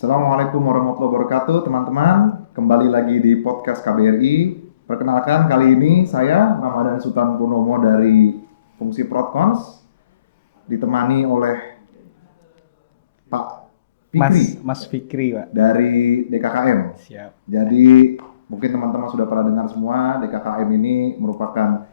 Assalamualaikum warahmatullahi wabarakatuh, teman-teman. Kembali lagi di podcast KBRI. Perkenalkan, kali ini saya Ramadan Sultan Purnomo dari fungsi Protkons, ditemani oleh Pak Mas Fikri Mas Fikri, Pak. dari DKKM. Siap. Jadi mungkin teman-teman sudah pernah dengar semua, DKKM ini merupakan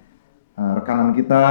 rekanan kita.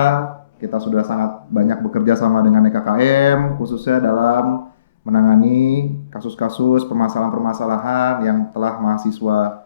Kita sudah sangat banyak bekerja sama dengan DKKM, khususnya dalam menangani kasus-kasus permasalahan-permasalahan yang telah mahasiswa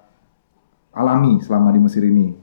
alami selama di Mesir ini.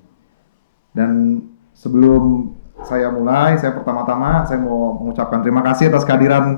Dan sebelum saya mulai, saya pertama-tama saya mau mengucapkan terima kasih atas kehadiran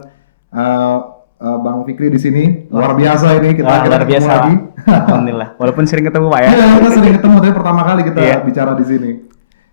uh, Bang Fikri di sini. Luar biasa ini kita Wah, akhirnya luar ketemu biasa, lagi. Pak. Alhamdulillah. Walaupun sering ketemu, Pak ya. Iya, kita sering ketemu tapi pertama kali kita Iya. bicara di sini.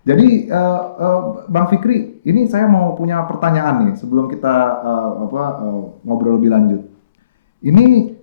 Jadi Bang Fikri, ini saya mau punya pertanyaan nih sebelum kita ngobrol lebih lanjut. Ini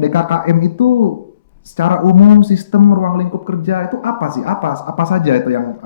DKKM itu secara umum sistem ruang lingkup kerja itu apa sih? Apa saja itu yang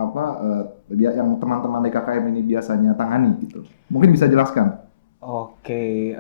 yang teman-teman DKKM ini biasanya tangani gitu? Mungkin bisa jelaskan. Oke,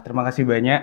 terima kasih banyak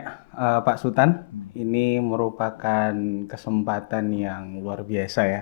Pak Sultan. Ini merupakan kesempatan yang luar biasa ya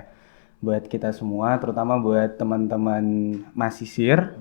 buat kita semua, terutama buat teman-teman mahasiswa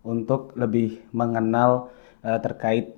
untuk lebih mengenal terkait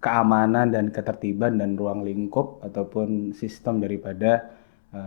keamanan dan ketertiban dan ruang lingkup ataupun sistem daripada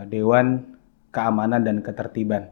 Dewan Keamanan dan Ketertiban.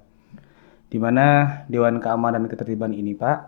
Di mana Dewan Keamanan dan Ketertiban ini, Pak,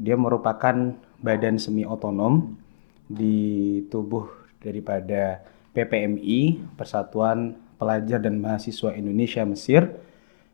dia merupakan badan semi otonom di tubuh daripada PPMI, Persatuan Pelajar dan Mahasiswa Indonesia Mesir,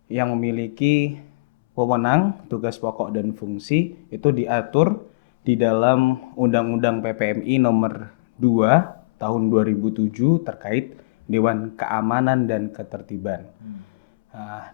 yang memiliki wewenang, tugas pokok dan fungsi itu diatur di dalam Undang-Undang PPMI nomor 2 tahun 2007 terkait Dewan Keamanan dan Ketertiban.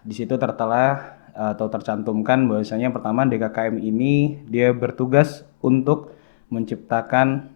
Di situ tertera atau tercantumkan bahwasanya pertama DKKM ini dia bertugas untuk menciptakan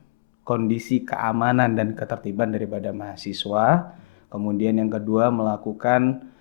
kondisi keamanan dan ketertiban daripada mahasiswa. Kemudian yang kedua melakukan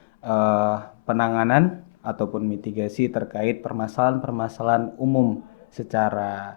penanganan ataupun mitigasi terkait permasalahan-permasalahan umum secara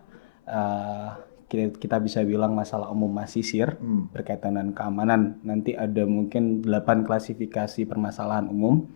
kita bisa bilang masalah umum mahasiswa berkaitan dengan keamanan. Nanti ada mungkin 8 klasifikasi permasalahan umum.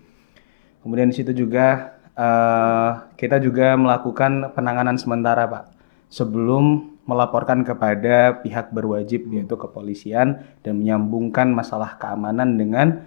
Kemudian di situ juga kita juga melakukan penanganan sementara, Pak, sebelum melaporkan kepada pihak berwajib yaitu kepolisian dan menyambungkan masalah keamanan dengan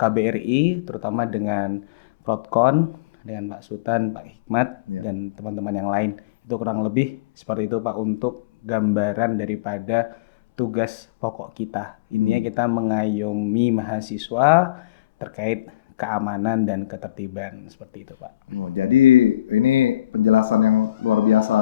KBRI, terutama dengan Protkon, dengan Pak Sultan, Pak Hikmat, dan teman-teman yang lain. Itu kurang lebih seperti itu, Pak, untuk gambaran daripada tugas pokok kita. Intinya kita mengayomi mahasiswa terkait keamanan dan ketertiban, seperti itu, Pak. Jadi ini penjelasan yang luar biasa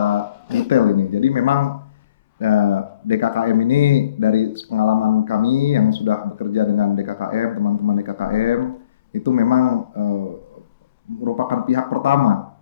detail ini. Jadi memang DKKM ini dari pengalaman kami yang sudah bekerja dengan DKKM, teman-teman DKKM itu memang merupakan pihak pertama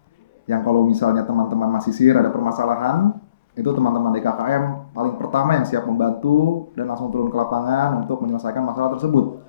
yang kalau misalnya teman-teman mahasiswa ada permasalahan, itu teman-teman DKKM paling pertama yang siap membantu dan langsung turun ke lapangan untuk menyelesaikan masalah tersebut.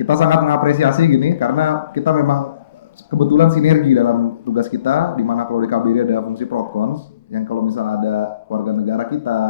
Kita sangat mengapresiasi gini karena kita memang kebetulan sinergi dalam tugas kita, di mana kalau di KBRI ada fungsi Protkons yang kalau misalnya ada warga negara kita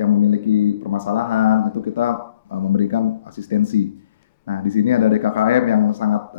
yang memiliki permasalahan itu kita memberikan asistensi. Nah, di sini ada DKKM yang sangat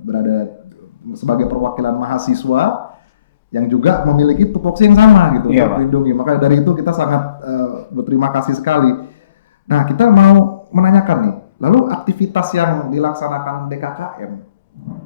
berada sebagai perwakilan mahasiswa yang juga memiliki tupoksi yang sama gitu untuk melindungi. Makanya dari itu kita sangat berterima kasih sekali. Nah, kita mau menanyakan nih, lalu aktivitas yang dilaksanakan DKKM,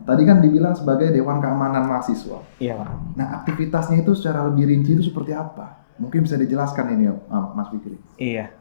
tadi kan dibilang sebagai Dewan Keamanan Mahasiswa. Iya, Pak. Nah, aktivitasnya itu secara lebih rinci itu seperti apa? Mungkin bisa dijelaskan ini, Mas Fikri. Iya,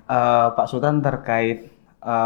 Pak Sultan terkait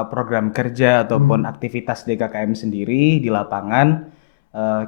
program kerja ataupun aktivitas DKKM sendiri di lapangan,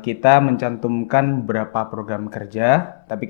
kita mencantumkan beberapa program kerja, tapi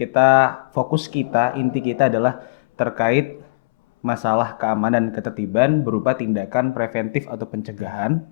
inti kita adalah terkait masalah keamanan dan ketertiban berupa tindakan preventif atau pencegahan.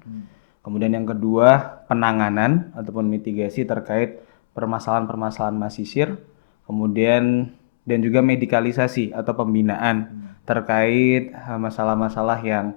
Kemudian yang kedua, penanganan ataupun mitigasi terkait permasalahan-permasalahan mahasiswa. Kemudian dan juga medikalisasi atau pembinaan terkait masalah-masalah yang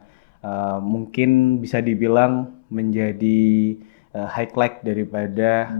mungkin bisa dibilang menjadi highlight daripada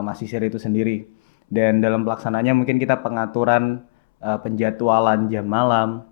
mahasiswa itu sendiri. Dan dalam pelaksanaannya mungkin kita pengaturan penjadwalan jam malam,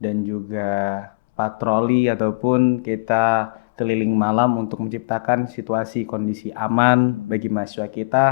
dan juga patroli ataupun kita keliling malam untuk menciptakan situasi kondisi aman bagi mahasiswa kita.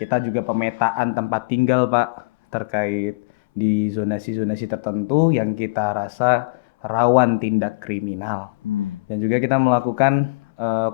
Kita juga pemetaan tempat tinggal, Pak, terkait di zonasi-zonasi tertentu yang kita rasa rawan tindak kriminal. Dan juga kita melakukan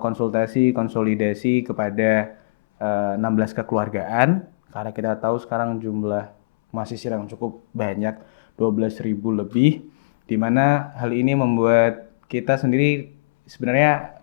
konsultasi, konsolidasi kepada 16 kekeluargaan, karena kita tahu sekarang jumlah mahasiswa yang cukup banyak, 12.000 lebih, di mana hal ini membuat kita sendiri sebenarnya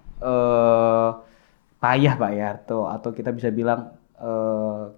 payah, Pak ya, atau kita bisa bilang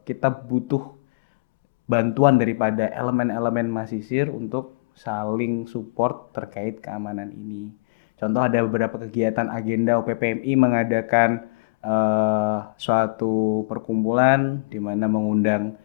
kita butuh bantuan daripada elemen-elemen mahasiswa untuk saling support terkait keamanan ini. Contoh ada beberapa kegiatan agenda UPPMI mengadakan suatu perkumpulan di mana mengundang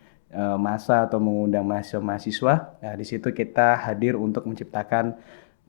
massa atau mengundang mahasiswa-mahasiswa. Nah, di situ kita hadir untuk menciptakan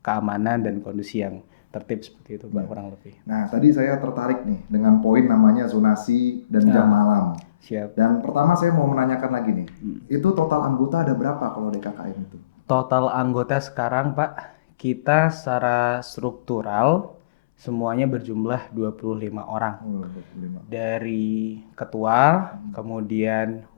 keamanan dan kondisi yang tertib seperti itu, Pak, kurang lebih. Nah, tadi saya tertarik nih dengan poin namanya zonasi dan jam malam. Siap. Dan pertama saya mau menanyakan lagi nih, itu total anggota ada berapa kalau DKKM itu? Total anggota sekarang, Pak, kita secara struktural semuanya berjumlah 25 orang. 25. Dari ketua, kemudian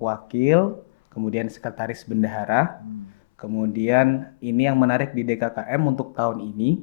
wakil, kemudian sekretaris bendahara. Kemudian ini yang menarik di DKKM untuk tahun ini,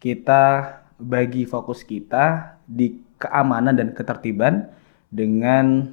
kita bagi fokus kita di keamanan dan ketertiban dengan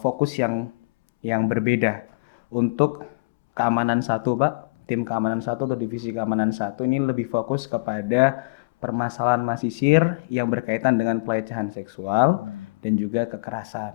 fokus yang berbeda. Untuk keamanan 1, Pak, tim keamanan 1 atau divisi keamanan 1 ini lebih fokus kepada permasalahan mahasiswa yang berkaitan dengan pelecehan seksual dan juga kekerasan.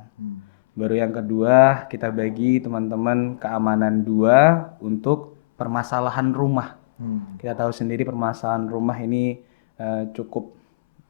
Baru yang kedua, kita bagi teman-teman keamanan 2 untuk permasalahan rumah. Kita tahu sendiri permasalahan rumah ini cukup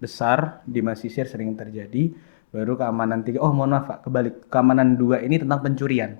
besar di mahasiswa, sering terjadi. Baru keamanan 3, mohon maaf Pak, kebalik. Keamanan 2 ini tentang pencurian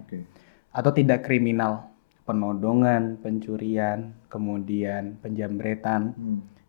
atau tindak kriminal, penodongan, pencurian, kemudian penjamretan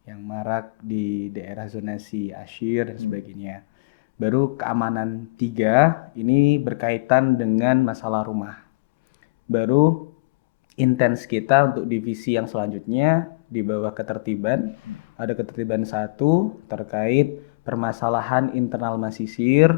yang marak di daerah zonasi Asyir dan sebagainya. Baru keamanan 3 ini berkaitan dengan masalah rumah. Baru intens kita untuk divisi yang selanjutnya di bawah ketertiban, ada ketertiban 1 terkait permasalahan internal mahasiswa,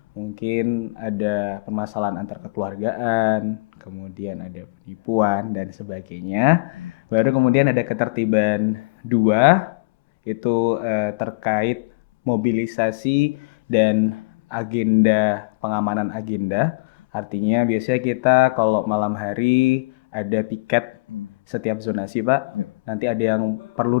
mungkin ada permasalahan antar kekeluargaan, kemudian ada penipuan dan sebagainya. Baru kemudian ada ketertiban 2 itu terkait mobilisasi dan agenda, pengamanan agenda. Artinya biasanya kita kalau malam hari ada piket setiap zonasi, Pak. Nanti ada yang perlu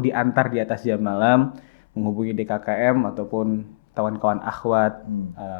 diantar di atas jam malam, menghubungi DKKM ataupun kawan-kawan akhwat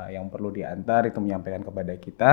yang perlu diantar, itu menyampaikan kepada kita.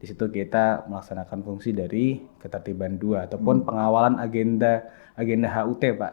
Di situ kita melaksanakan fungsi dari ketertiban 2 ataupun pengawalan agenda HUT, Pak.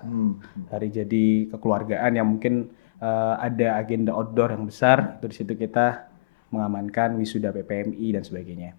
Hari jadi kekeluargaan yang mungkin ada agenda outdoor yang besar, itu di situ kita mengamankan wisuda PPMI dan sebagainya.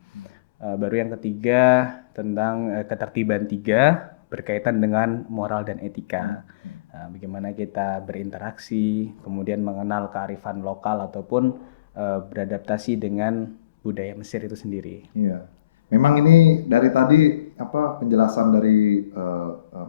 Baru yang ketiga tentang ketertiban 3 berkaitan dengan moral dan etika. Bagaimana kita berinteraksi, kemudian mengenal kearifan lokal ataupun beradaptasi dengan budaya Mesir itu sendiri. Iya. Memang ini dari tadi penjelasan dari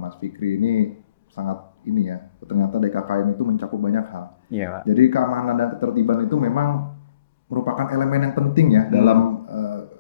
Mas Fikri ini sangat ini ya. Ternyata DKKM itu mencakup banyak hal. Iya, Pak. Jadi keamanan dan ketertiban itu memang merupakan elemen yang penting ya dalam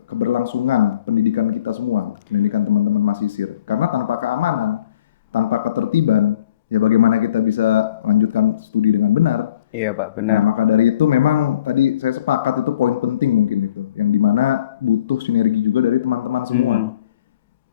keberlangsungan pendidikan kita semua, pendidikan teman-teman mahasiswa. Karena tanpa keamanan, tanpa ketertiban, ya bagaimana kita bisa melanjutkan studi dengan benar? Iya, Pak, benar. Nah, maka dari itu memang tadi saya sepakat itu poin penting mungkin itu, yang dimana butuh sinergi juga dari teman-teman semua.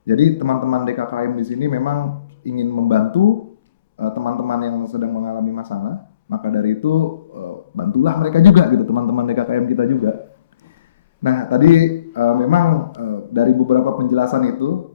Jadi teman-teman DKKM di sini memang ingin membantu teman-teman yang sedang mengalami masalah. Maka dari itu bantulah mereka juga gitu, teman-teman DKKM kita juga. Nah, tadi memang dari beberapa penjelasan itu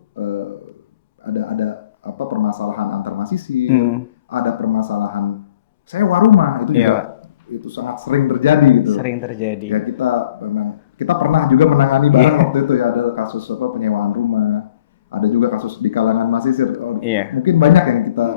ada permasalahan antar mahasiswa, ada permasalahan sewa rumah, itu juga itu sangat sering terjadi gitu. Sering terjadi. Ya kita pernah juga menangani bareng waktu itu ya, ada kasus penyewaan rumah, ada juga kasus di kalangan mahasiswa. Mungkin banyak yang kita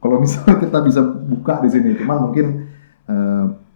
kalau misalnya kita bisa buka di sini, cuman mungkin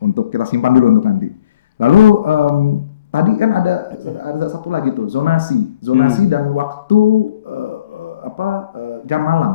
untuk kita simpan dulu untuk nanti. Lalu tadi kan ada satu lagi tuh, zonasi dan waktu jam malam.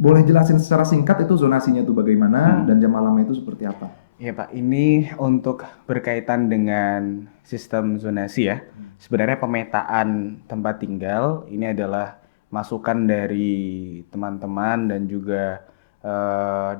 boleh jelasin secara singkat itu zonasinya itu bagaimana Hmm. dan jam malamnya itu seperti apa? Iya Pak, ini untuk berkaitan dengan sistem zonasi ya. Sebenarnya pemetaan tempat tinggal ini adalah masukan dari teman-teman dan juga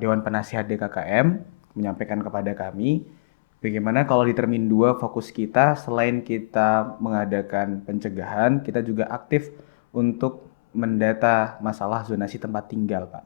Dewan Penasihat DKKM menyampaikan kepada kami bagaimana kalau di Termin 2 fokus kita selain kita mengadakan pencegahan, kita juga aktif untuk mendata masalah zonasi tempat tinggal, Pak.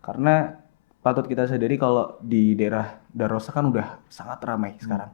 Karena patut kita sadari kalau di daerah Darosa kan udah sangat ramai sekarang.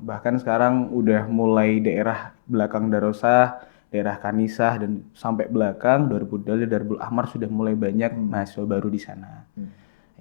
Bahkan sekarang udah mulai daerah belakang Darosa, daerah Kanisah dan sampai belakang Darul Dalil, Darul Ahmar sudah mulai banyak mahasiswa baru di sana.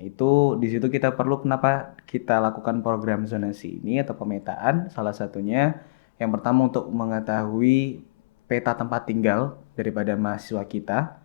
Itu di situ kita perlu kenapa kita lakukan program zonasi ini atau pemetaan salah satunya yang pertama untuk mengetahui peta tempat tinggal daripada mahasiswa kita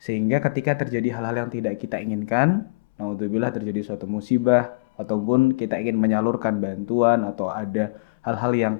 sehingga ketika terjadi hal-hal yang tidak kita inginkan, naudzubillah terjadi suatu musibah ataupun kita ingin menyalurkan bantuan atau ada hal-hal yang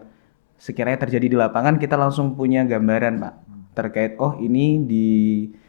sekiranya terjadi di lapangan kita langsung punya gambaran Pak terkait oh ini di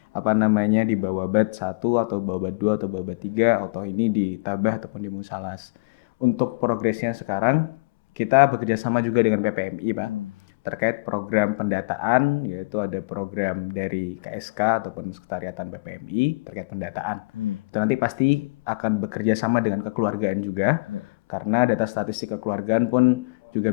apa namanya di Bawabat 1 atau Bawabat 2 atau Bawabat 3 atau ini di Tabah ataupun di Musalas. Untuk progresnya sekarang kita bekerja sama juga dengan PPMI Pak terkait program pendataan yaitu ada program dari KSK ataupun Sekretariatan PPMI terkait pendataan. Itu nanti pasti akan bekerja sama dengan kekeluargaan juga karena data statistik kekeluargaan pun juga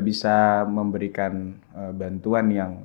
bisa memberikan bantuan yang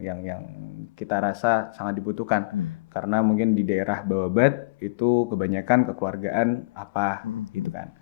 kita rasa sangat dibutuhkan karena mungkin di daerah Bawabat itu kebanyakan kekeluargaan apa gitu kan.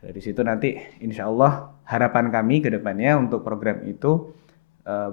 Dari situ nanti insya Allah harapan kami ke depannya untuk program itu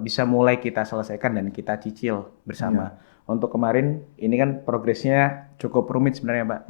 bisa mulai kita selesaikan dan kita cicil bersama. Untuk kemarin ini kan progresnya cukup rumit sebenarnya Pak.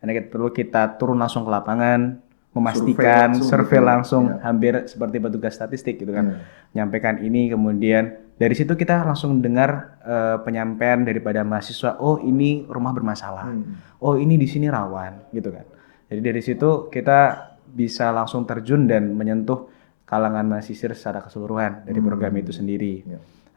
Karena perlu kita turun langsung ke lapangan, memastikan survei langsung hampir seperti petugas statistik gitu kan. Nyampaikan ini kemudian dari situ kita langsung dengar penyampaian daripada mahasiswa, oh ini rumah bermasalah, oh ini di sini rawan gitu kan. Jadi dari situ kita bisa langsung terjun dan menyentuh kalangan mahasiswa secara keseluruhan dari program itu sendiri.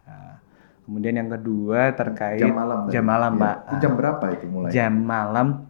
Nah, kemudian yang kedua terkait jam malam Pak. Itu jam berapa itu mulai? Jam malam,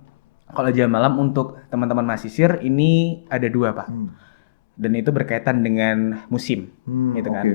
kalau jam malam untuk teman-teman mahasiswa ini ada 2 Pak. Dan itu berkaitan dengan musim, gitu kan.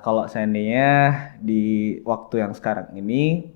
Kalau seandainya di waktu yang sekarang ini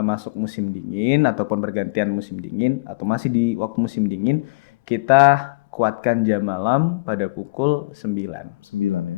masuk musim dingin ataupun bergantian musim dingin atau masih di waktu musim dingin, kita kuatkan jam malam pada pukul 9. Ya.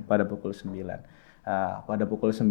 Pada pukul 9. Pada pukul 9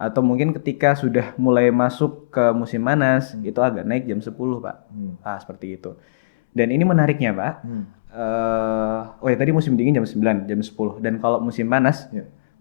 atau mungkin ketika sudah mulai masuk ke musim panas itu agak naik jam 10 Pak. Seperti itu. Dan ini menariknya Pak. Tadi musim dingin jam 9, jam 10. Dan kalau musim panas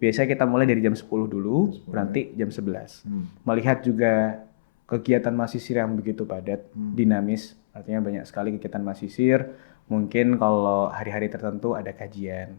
biasanya kita mulai dari jam 10 dulu, berarti jam 11. Melihat juga kegiatan mahasiswa yang begitu padat, dinamis, artinya banyak sekali kegiatan mahasiswa. Mungkin kalau hari-hari tertentu ada kajian,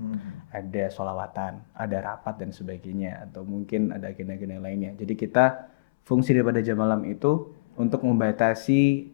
ada sholawatan, ada rapat dan sebagainya, atau mungkin ada agenda-agenda lainnya. Jadi kita fungsi daripada jam malam itu untuk membatasi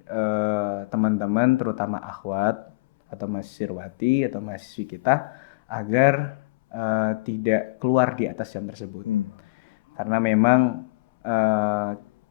teman-teman, terutama akhwat atau mahasiswati atau mahasiswi kita agar tidak keluar di atas jam tersebut. Karena memang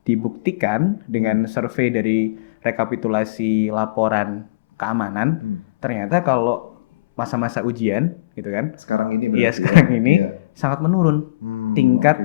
dibuktikan dengan survei dari rekapitulasi laporan keamanan, ternyata kalau masa-masa ujian gitu kan sekarang ini berarti sekarang ini sangat menurun tingkat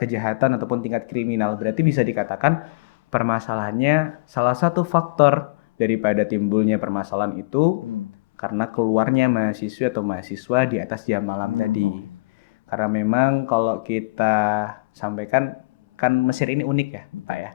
kejahatan ataupun tingkat kriminal. Berarti bisa dikatakan permasalahannya salah satu faktor daripada timbulnya permasalahan itu karena keluarnya mahasiswa atau mahasiswa di atas jam malam tadi. Karena memang kalau kita sampaikan kan Mesir ini unik ya Pak ya.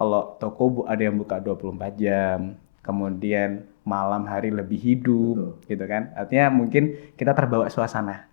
Kalau toko ada yang buka 24 jam, kemudian malam hari lebih hidup gitu kan. Artinya mungkin kita terbawa suasana.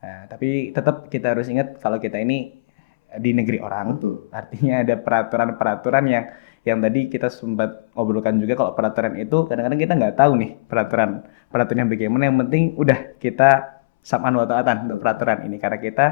Tapi tetap kita harus ingat kalau kita ini di negeri orang. Artinya ada peraturan-peraturan yang tadi kita sempat obrolkan juga. Kalau peraturan itu kadang-kadang kita nggak tahu nih peraturannya bagaimana. Yang penting udah kita sam'an wa ta'atan untuk peraturan ini karena kita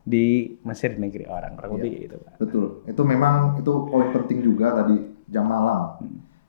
di Mesir di negeri orang. Kurang lebih gitu Pak. Betul. Itu memang itu poin penting juga tadi jam malam.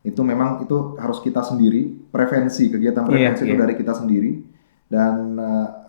Itu memang itu harus kita sendiri prevensi kegiatan prevensi itu dari kita sendiri. Dan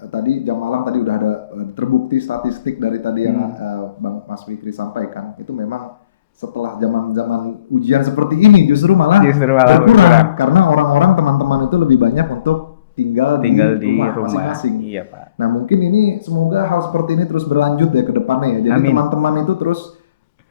tadi jam malam tadi udah ada terbukti statistik dari tadi yang Bang Mas Fikri sampaikan itu memang setelah zaman-zaman ujian seperti ini justru malah Justru malah berkurang. karena orang-orang teman-teman itu lebih banyak untuk tinggal Tinggal di di rumah rumah. masing-masing. Iya, Pak. Nah, mungkin ini semoga hal seperti ini terus berlanjut ya ke depannya ya. Jadi Amin. teman-teman itu terus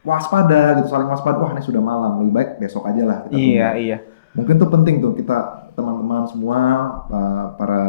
waspada gitu, saling waspada. Wah, ini sudah malam, lebih baik besok aja lah kita Iya, tunda. iya. Mungkin tuh penting tuh kita teman-teman semua para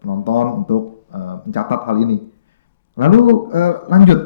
penonton untuk mencatat hal ini. Lalu lanjut.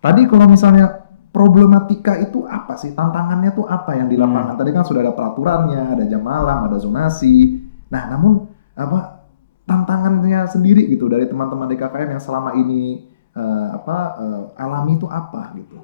Tadi kalau misalnya problematika itu apa sih? Tantangannya tuh apa yang di lapangan? Tadi kan sudah ada peraturannya, ada jam malam, ada zonasi. Nah, namun apa tantangannya sendiri gitu dari teman-teman DKKM yang selama ini alami itu apa gitu?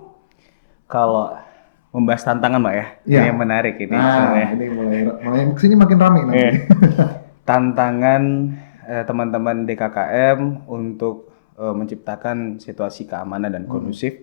Kalau membahas tantangan, Mbak ya, Iya. ini yang menarik ini Nah, sebenarnya. ini mulai kesini makin rame nanti. Iya. Tantangan teman-teman DKKM untuk menciptakan situasi keamanan dan kondusif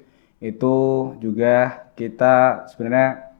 itu juga kita sebenarnya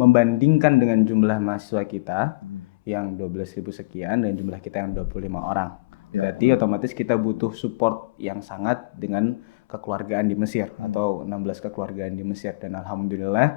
membandingkan dengan jumlah mahasiswa kita yang 12.000 sekian dan jumlah kita yang 25 orang. Ya. Berarti otomatis kita butuh support yang sangat dengan kekeluargaan di Mesir atau 16 kekeluargaan di Mesir, dan alhamdulillah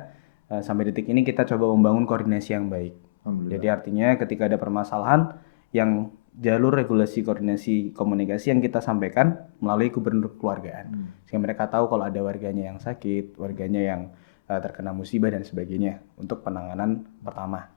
sampai detik ini kita coba membangun koordinasi yang baik. Jadi artinya ketika ada permasalahan yang jalur regulasi koordinasi komunikasi yang kita sampaikan melalui gubernur kekeluargaan, sehingga mereka tahu kalau ada warganya yang sakit, warganya yang terkena musibah dan sebagainya untuk penanganan pertama.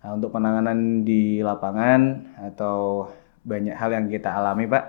Nah, untuk penanganan di lapangan atau banyak hal yang kita alami, Pak,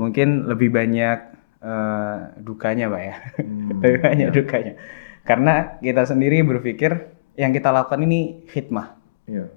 mungkin lebih banyak dukanya, Pak ya. Lebih banyak dukanya. Karena kita sendiri berpikir yang kita lakukan ini khidmah.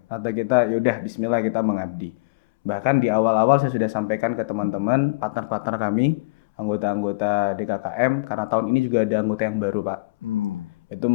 Atau kita yaudah bismillah kita mengabdi. Bahkan di awal-awal saya sudah sampaikan ke teman-teman, partner-partner kami, anggota-anggota DKKM, karena tahun ini juga ada anggota yang baru, Pak. Itu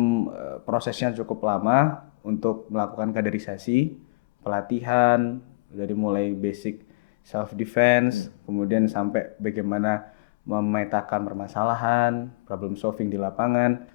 prosesnya cukup lama untuk melakukan kaderisasi, pelatihan, dari mulai basic self defense, kemudian sampai bagaimana memetakan permasalahan, problem solving di lapangan.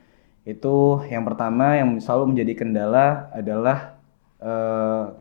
Itu yang pertama yang selalu menjadi kendala adalah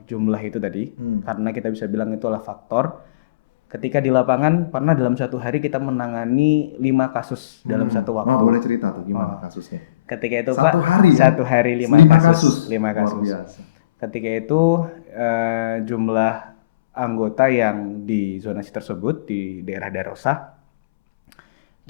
jumlah itu tadi, karena kita bisa bilang itu adalah faktor. Ketika di lapangan pernah dalam satu hari kita menangani 5 kasus dalam satu waktu. Oh, boleh cerita tuh gimana kasusnya? Ketika itu Satu Pak, hari, satu hari 5 kasus. 5 Luar kasus. biasa. Ketika itu jumlah anggota yang di zonasi tersebut di daerah Darosah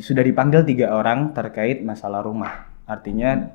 sudah dipanggil 3 orang terkait masalah rumah. Artinya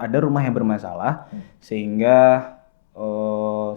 ada rumah yang bermasalah sehingga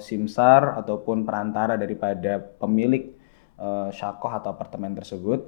simsar ataupun perantara daripada pemilik syakoh atau apartemen tersebut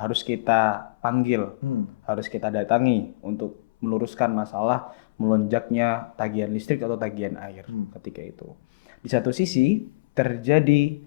harus kita panggil, harus kita datangi untuk meluruskan masalah melonjaknya tagihan listrik atau tagihan air ketika itu. Di satu sisi terjadi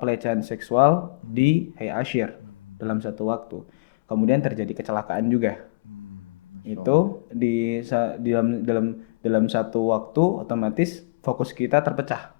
pelecehan seksual di Hai Ashir dalam satu waktu. Kemudian terjadi kecelakaan juga. Itu dalam satu waktu otomatis fokus kita terpecah.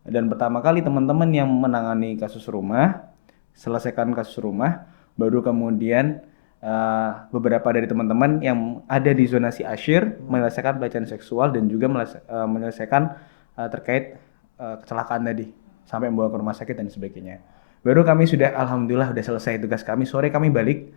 Dan pertama kali teman-teman yang menangani kasus rumah, selesaikan kasus rumah, baru kemudian beberapa dari teman-teman yang ada di zonasi Ashir menyelesaikan pelecehan seksual dan juga menyelesaikan terkait kecelakaan tadi sampai membawa ke rumah sakit dan sebagainya. Baru kami sudah alhamdulillah sudah selesai tugas kami, sore kami balik.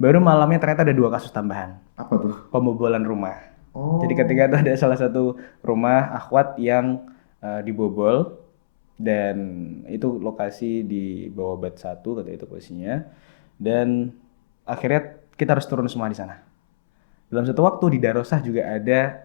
Baru malamnya ternyata ada 2 kasus tambahan. Apa tuh? Pembobolan rumah. Jadi ketika itu ada salah satu rumah akhwat yang dibobol, dan itu lokasi di bawah bat 1 ketika itu posisinya, dan akhirnya kita harus turun semua di sana. Dalam satu waktu di Darosah juga ada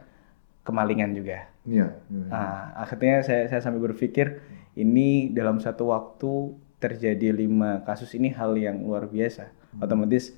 kemalingan juga. Nah, akhirnya saya sambil berpikir ini dalam satu waktu terjadi 5 kasus ini hal yang luar biasa. Otomatis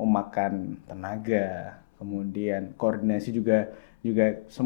memakan tenaga, kemudian koordinasi juga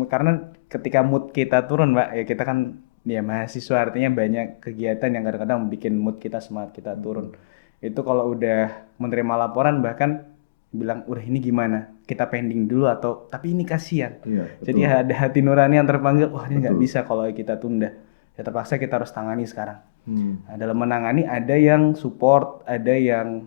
karena ketika mood kita turun, Mbak, ya kita kan ya mahasiswa, artinya banyak kegiatan yang kadang-kadang bikin mood kita, semangat kita turun. Itu kalau udah menerima laporan bahkan bilang udah ini gimana, kita pending dulu atau tapi ini kasihan. Jadi ada hati nurani yang terpanggil, wah ini nggak bisa kalau kita tunda, ya terpaksa kita harus tangani sekarang. Nah, dalam menangani ada yang support, ada yang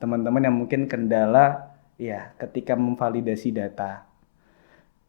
teman-teman yang mungkin kendala ya ketika memvalidasi data.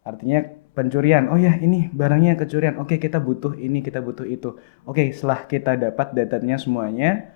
Artinya pencurian, oh ya ini barangnya kecurian, oke kita butuh ini, kita butuh itu. Oke, setelah kita dapat datanya semuanya,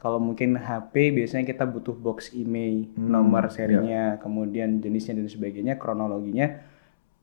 Kalau mungkin HP biasanya kita butuh box IMEI, nomor serinya, kemudian jenisnya dan sebagainya, kronologinya.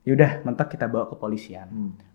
Yaudah, mentok kita bawa ke polisian.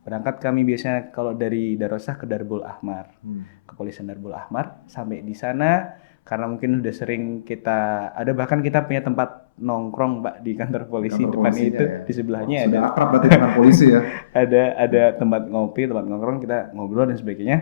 Berangkat kami biasanya kalau dari Darosah ke Darbul Ahmar, kepolisian Darbul Ahmar. Sampai di sana karena mungkin udah sering kita ada, bahkan kita punya tempat nongkrong Pak di kantor polisi, Kantor depannya polisinya itu ya. di sebelahnya Wah, ada sudah akrab berarti dengan polisi ya. ada tempat ngopi, tempat nongkrong, kita ngobrol dan sebagainya.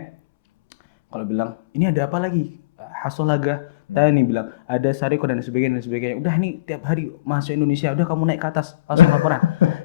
Kalau bilang ini ada apa lagi, Hasolaga, tadi nih bilang ada Sariko dan sebagainya. Udah nih tiap hari masuk Indonesia, udah kamu naik ke atas langsung laporan.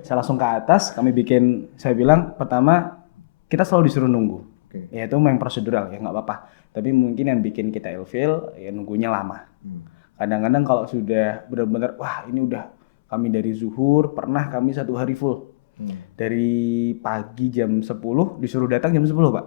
Saya langsung ke atas, saya bilang pertama kita selalu disuruh nunggu. Ya itu memang prosedural ya, nggak apa-apa. Tapi mungkin yang bikin kita ilfeel ya nunggunya lama. Kadang-kadang kalau sudah benar-benar wah ini udah, kami dari zuhur pernah kami 1 hari full. Dari pagi jam 10 disuruh datang jam 10 Pak.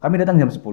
Kami datang jam 10.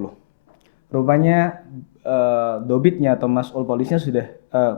Rupanya dobitnya atau mas'ul polisnya sudah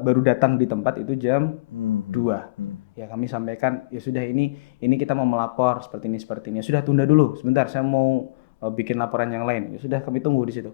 baru datang di tempat itu jam 2. Ya kami sampaikan ya sudah, ini kita mau melapor seperti ini. Sudah, tunda dulu sebentar, saya mau bikin laporan yang lain. Ya sudah, kami tunggu di situ.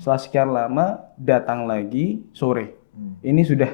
Setelah sekian lama datang lagi sore. Ini sudah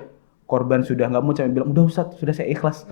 korban sudah nggak mau, saya bilang udah Ustaz, sudah saya ikhlas.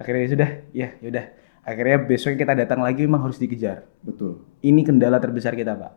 Akhirnya sudah, ya udah. Akhirnya besok kita datang lagi, memang harus dikejar. Betul. Ini kendala terbesar kita Pak.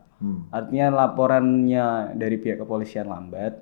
Artinya laporannya dari pihak kepolisian lambat,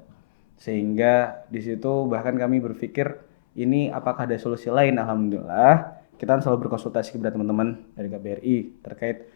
sehingga di situ bahkan kami berpikir ini apakah ada solusi lain. Alhamdulillah kita selalu berkonsultasi kepada teman-teman dari KBRI terkait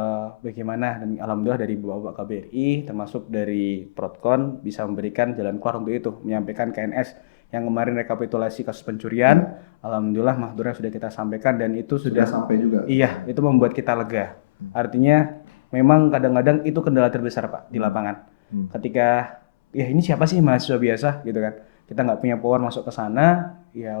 bagaimana, dan alhamdulillah dari Bapak KBRI termasuk dari Protkon bisa memberikan jalan keluar untuk itu, menyampaikan KNS yang kemarin rekapitulasi kasus pencurian. Alhamdulillah mahdzurnya sudah kita sampaikan dan itu sudah sampai juga. Iya, itu membuat kita lega. Artinya memang kadang-kadang itu kendala terbesar Pak di lapangan. Ketika ya ini siapa sih mahasiswa biasa gitu kan, kita nggak punya power masuk ke sana, ya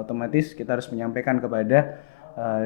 otomatis kita harus menyampaikan kepada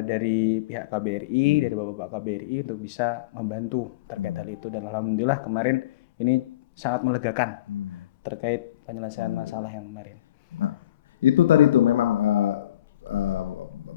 dari pihak KBRI, dari Bapak KBRI untuk bisa membantu terkait hal itu. Dan alhamdulillah kemarin ini sangat melegakan terkait penyelesaian masalah yang kemarin. Nah, itu tadi tuh memang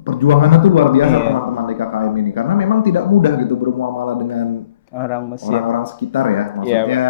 perjuangannya tuh luar biasa teman-teman DKKM ini, karena memang tidak mudah gitu bermuamalah dengan orang-orang sekitar ya, maksudnya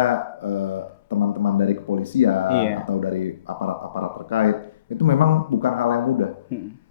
teman-teman dari kepolisian atau dari aparat-aparat terkait, itu memang bukan hal yang mudah.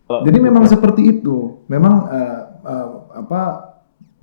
Jadi memang seperti itu, memang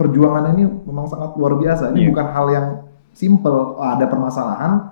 perjuangan ini memang sangat luar biasa. Ini bukan hal yang simple, ada permasalahan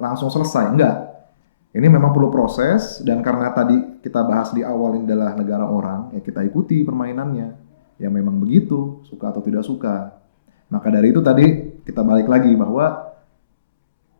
langsung selesai, enggak. Ini memang perlu proses, dan karena tadi kita bahas di awal ini adalah negara orang, ya kita ikuti permainannya. Ya memang begitu, suka atau tidak suka. Maka dari itu tadi kita balik lagi bahwa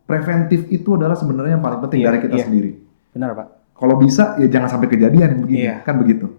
preventif itu adalah sebenarnya yang paling penting dari kita sendiri. Benar Pak. Kalau bisa ya jangan sampai kejadian yang begini, kan begitu.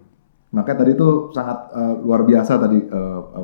Maka tadi itu sangat luar biasa tadi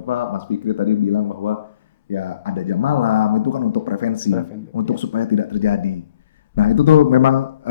Mas Fikri tadi bilang bahwa ya ada jam malam itu kan untuk prevensi untuk supaya tidak terjadi. Nah itu tuh memang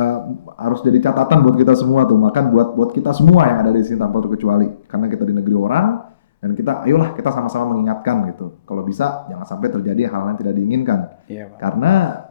harus jadi catatan buat kita semua tuh, makan buat kita semua yang ada di sini tanpa terkecuali, karena kita di negeri orang dan kita ayolah kita sama-sama mengingatkan gitu. Kalau bisa jangan sampai terjadi hal yang tidak diinginkan. Karena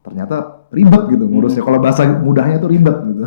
ternyata ribet gitu ngurusnya. Kalau bahasa mudahnya itu ribet gitu.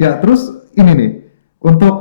Ya terus ini nih untuk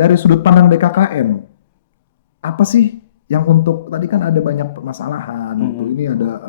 dari sudut pandang DKKM, apa sih yang untuk tadi kan ada banyak permasalahan gitu. Ini ada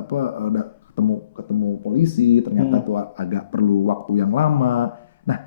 ketemu polisi, ternyata itu agak perlu waktu yang lama. Nah,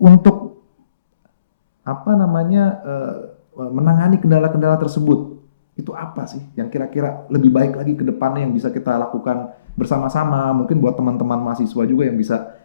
untuk menangani kendala-kendala tersebut, itu apa sih yang kira-kira lebih baik lagi ke depannya yang bisa kita lakukan bersama-sama? Mungkin buat teman-teman mahasiswa juga yang bisa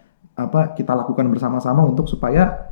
kita lakukan bersama-sama untuk supaya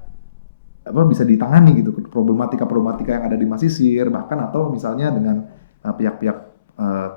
bisa ditangani gitu problematika-problematika yang ada di Masisir, bahkan atau misalnya dengan pihak-pihak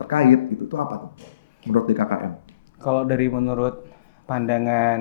terkait gitu. Itu apa tuh menurut DKKM? Kalau menurut pandangan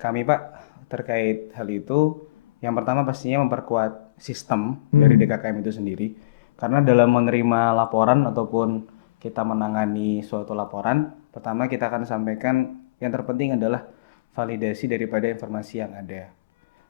kami Pak terkait hal itu, yang pertama pastinya memperkuat sistem dari DKKM itu sendiri. Karena dalam menerima laporan ataupun kita menangani suatu laporan, pertama kita akan sampaikan yang terpenting adalah validasi daripada informasi yang ada.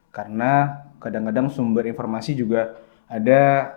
Karena kadang-kadang sumber informasi juga ada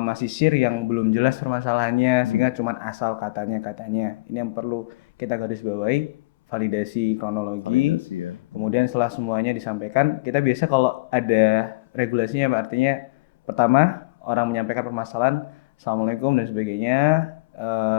Masisir yang belum jelas permasalahannya, sehingga cuma asal katanya. Ini yang perlu kita garis bawahi, validasi kronologi. Kemudian setelah semuanya disampaikan, kita biasa kalau ada regulasinya, artinya pertama orang menyampaikan permasalahan, Assalamualaikum dan sebagainya,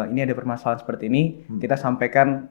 ini ada permasalahan seperti ini, kita sampaikan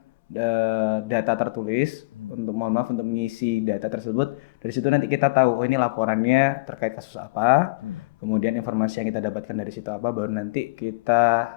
data tertulis untuk mohon maaf untuk mengisi data tersebut. Dari situ nanti kita tahu ini laporannya terkait kasus apa, kemudian informasi yang kita dapatkan dari situ apa, baru nanti kita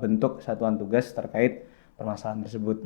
bentuk satuan tugas terkait permasalahan tersebut.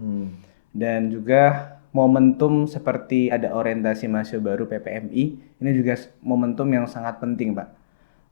Dan juga momentum seperti ada orientasi mahasiswa baru PPMI, ini juga momentum yang sangat penting Pak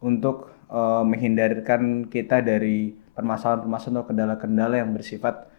untuk menghindarkan kita dari permasalahan-permasalahan atau kendala-kendala yang bersifat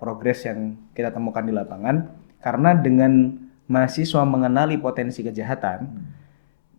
progres yang kita temukan di lapangan. Karena dengan mahasiswa mengenali potensi kejahatan,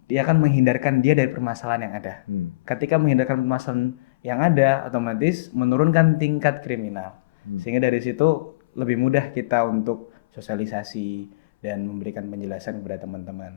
dia akan menghindarkan dia dari permasalahan yang ada. Ketika menghindarkan permasalahan yang ada, otomatis menurunkan tingkat kriminal. Sehingga dari situ lebih mudah kita untuk sosialisasi dan memberikan penjelasan kepada teman-teman.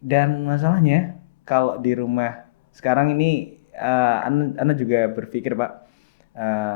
Dan masalahnya kalau di rumah sekarang ini, Anda juga berpikir Pak,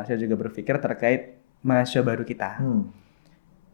saya juga berpikir terkait mahasiswa baru kita.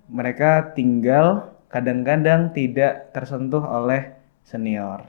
Mereka tinggal kadang-kadang tidak tersentuh oleh senior.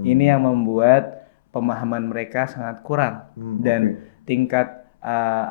Ini yang membuat pemahaman mereka sangat kurang dan tingkat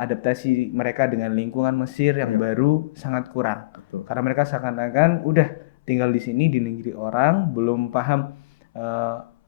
adaptasi mereka dengan lingkungan Mesir yang baru sangat kurang. Karena mereka seakan-akan udah tinggal di sini di negeri orang, belum paham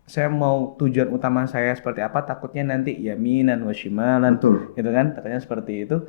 saya mau tujuan utama saya seperti apa, takutnya nanti yaminan wa shimalan, gitu kan, takutnya seperti itu.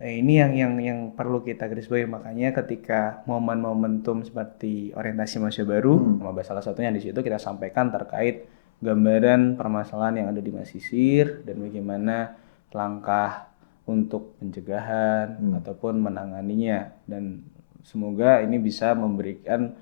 Ini yang perlu kita garis bawahi. Makanya ketika momentum seperti orientasi mahasiswa baru, salah satunya di situ kita sampaikan terkait gambaran permasalahan yang ada di Masisir dan bagaimana langkah untuk pencegahan ataupun menanganinya, dan semoga ini bisa memberikan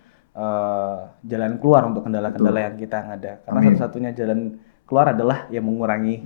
jalan keluar untuk kendala-kendala yang kita ada. Karena satu-satunya jalan keluar adalah yang mengurangi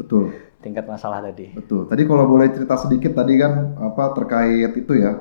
tingkat masalah tadi. Tadi kalau boleh cerita sedikit tadi kan terkait itu ya,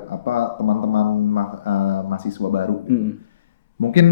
teman-teman mahasiswa baru. Mungkin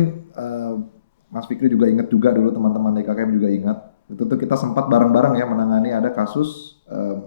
Mas Fikri juga ingat juga dulu, teman-teman DKKM juga ingat. Itu tuh kita sempat bareng-bareng ya menangani ada kasus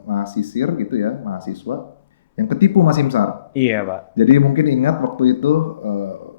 mahasisir gitu ya, mahasiswa yang ketipu Mas Imsar. Iya Pak. Jadi mungkin ingat waktu itu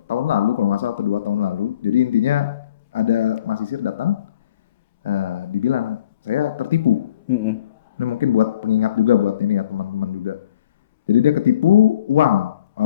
tahun lalu kalau nggak salah atau 2 tahun lalu. Jadi intinya ada mahasisir datang, dibilang saya tertipu. Ini mungkin buat pengingat juga buat ini ya teman-teman juga. Jadi dia ketipu uang,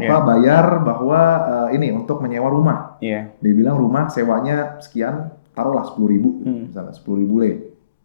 bayar bahwa ini untuk menyewa rumah. Dia bilang rumah sewanya sekian, taruhlah 10.000, misalnya 10.000 le.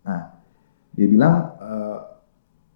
Nah, dia bilang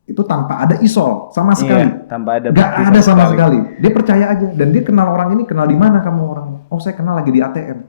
itu tanpa ada isol sama sekali, tanpa ada nggak ada sama sekali. Dia percaya aja, dan dia kenal orang ini. Kenal di mana kamu orangnya? Oh, saya kenal lagi di ATM.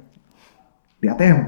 Di ATM.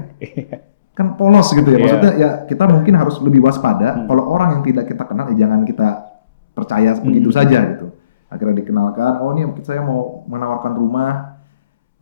Kan polos gitu ya. Maksudnya ya kita mungkin harus lebih waspada. Kalau orang yang tidak kita kenal, jangan kita percaya begitu saja gitu. Akhirnya dikenalkan, oh ini saya mau menawarkan rumah.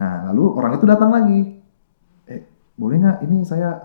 Nah, lalu orang itu datang lagi. Boleh nggak ini saya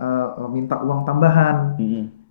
minta uang tambahan?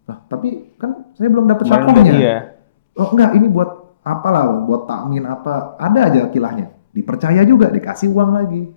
Nah, tapi kan saya belum dapat syakohnya. Oh enggak, ini buat apalah, buat takmin apa. Ada aja kilahnya. Dipercaya juga, dikasih uang lagi.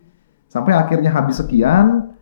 Sampai akhirnya habis sekian.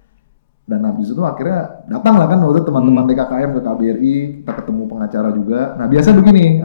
Dan habis itu akhirnya datanglah kan waktu teman-teman DKKM ke KBRI, kita ketemu pengacara juga. Nah biasa begini,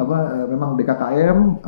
memang DKKM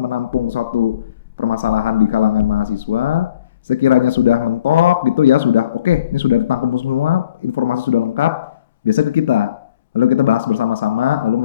menampung suatu permasalahan di kalangan mahasiswa. Sekiranya sudah mentok gitu ya, sudah oke, ini sudah ditangkap semua, informasi sudah lengkap, biasa ke kita. Lalu kita bahas bersama-sama, lalu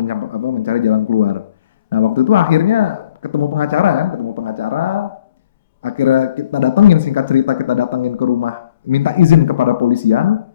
mencari jalan keluar. Nah waktu itu akhirnya ketemu pengacara, akhirnya kita datangin, singkat cerita kita datangin ke rumah, minta izin kepada polisian,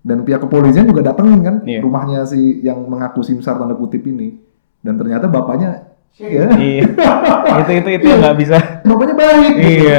dan pihak kepolisian juga datangin kan rumahnya si yang mengaku Simsar tanda kutip ini, dan ternyata bapaknya itu nggak bisa. Bapaknya baik.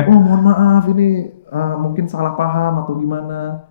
Oh mohon maaf ini mungkin salah paham atau gimana.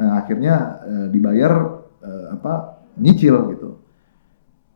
Nah akhirnya dibayar nyicil gitu.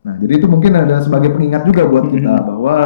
Nah jadi itu mungkin ada sebagai pengingat juga buat kita bahwa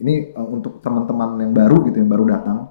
ini untuk teman-teman yang baru gitu, yang baru datang,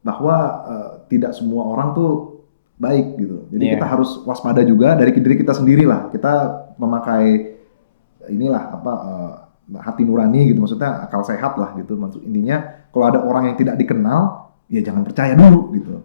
bahwa tidak semua orang tuh baik gitu. Jadi kita harus waspada juga dari diri kita sendiri lah. Kita memakai inilah hati nurani gitu, maksudnya akal sehat lah gitu. Maksud intinya kalau ada orang yang tidak dikenal, ya jangan percaya dulu gitu.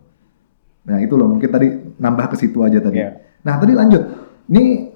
Nah itu loh, mungkin tadi nambah ke situ aja tadi. Nah tadi lanjut, ini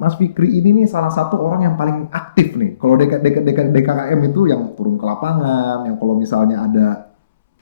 Mas Fikri ini nih salah satu orang yang paling aktif nih. Kalau DKKM itu yang turun ke lapangan, yang kalau misalnya ada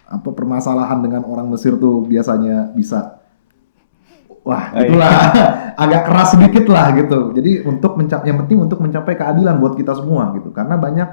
permasalahan dengan orang Mesir tuh biasanya bisa Wah, Oh, iya. itulah agak keras sedikit lah gitu. Jadi yang penting untuk mencapai keadilan buat kita semua gitu. Karena banyak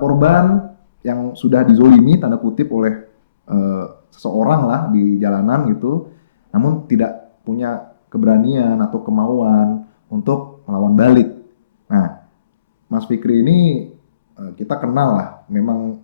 korban yang sudah dizolimi tanda kutip oleh seseorang lah di jalanan gitu, namun tidak punya keberanian atau kemauan untuk melawan balik. Nah, Mas Fikri ini kita kenal lah, memang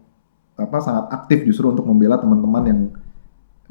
sangat aktif justru untuk membela teman-teman yang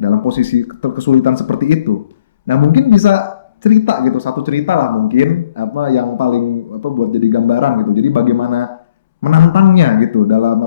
dalam posisi kesulitan seperti itu. Nah, mungkin bisa cerita gitu, satu cerita lah mungkin yang paling buat jadi gambaran gitu. Jadi bagaimana menantangnya gitu dalam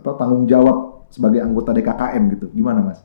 tanggung jawab sebagai anggota DKKM gitu. Gimana, Mas?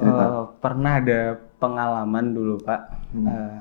Cerita. Pernah ada pengalaman dulu Pak. Hmm. Eh,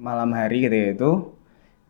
Malam hari ketika itu,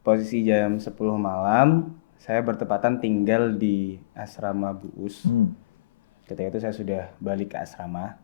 posisi jam 10 malam, saya bertepatan tinggal di asrama Buus. Hmm. Ketika itu saya sudah balik ke asrama.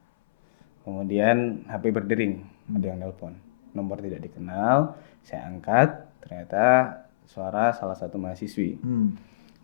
Kemudian HP berdering, ada yang nelpon. Nomor tidak dikenal, saya angkat, ternyata suara salah satu mahasiswi Hmm.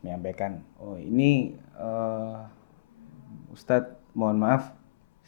menyampaikan, oh ini Ustadz, mohon maaf,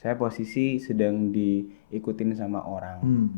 saya posisi sedang diikutin sama orang. Hmm.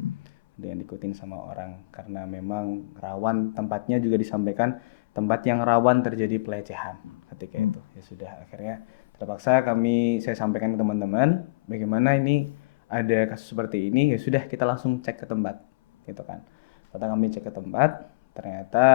Dengan diikutin sama orang karena memang rawan, tempatnya juga disampaikan tempat yang rawan terjadi pelecehan ketika itu. Ya sudah, akhirnya terpaksa saya sampaikan ke teman-teman, bagaimana ini ada kasus seperti ini, ya sudah kita langsung cek ke tempat gitu kan. Setelah kami cek ke tempat, ternyata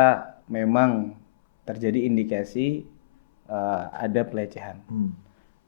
memang terjadi indikasi ada pelecehan. Hmm.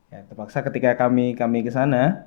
Ya, terpaksa ketika kami ke sana,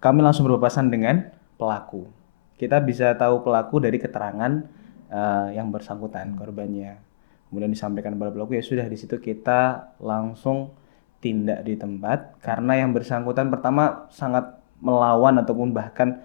kami langsung berpapasan dengan pelaku. Kita bisa tahu pelaku dari keterangan yang bersangkutan, korbannya. Kemudian disampaikan kepada pelaku, ya sudah, di situ kita langsung tindak di tempat karena yang bersangkutan pertama sangat melawan ataupun bahkan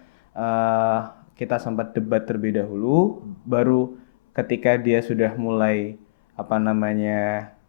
kita sempat debat terlebih dahulu, baru ketika dia sudah mulai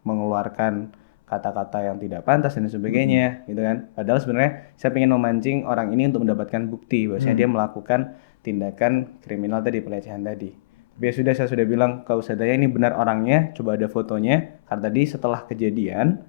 mengeluarkan kata-kata yang tidak pantas dan sebagainya gitu kan. Padahal sebenarnya saya ingin memancing orang ini untuk mendapatkan bukti bahwasanya dia melakukan tindakan kriminal tadi, pelecehan tadi. Tapi ya sudah, saya sudah bilang ke Ustadznya, ini benar orangnya, coba ada fotonya. Karena tadi setelah kejadian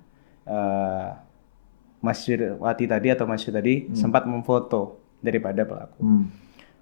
Mas Wati tadi atau Mas tadi sempat memfoto daripada pelaku.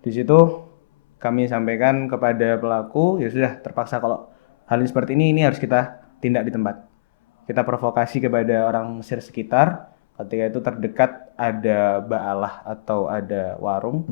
Di situ kami sampaikan kepada pelaku, ya sudah, terpaksa kalau hal seperti ini harus kita tindak di tempat. Kita provokasi kepada orang Mesir sekitar. Ketika itu terdekat ada ba'alah atau ada warung.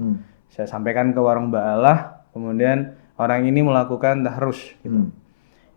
Saya sampaikan ke warung ba'alah, kemudian orang ini melakukan tahrus gitu.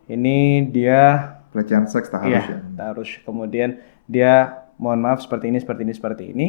Ini dia Pelecehan seks taharus ya. tahrus. Kemudian dia mohon maaf seperti ini.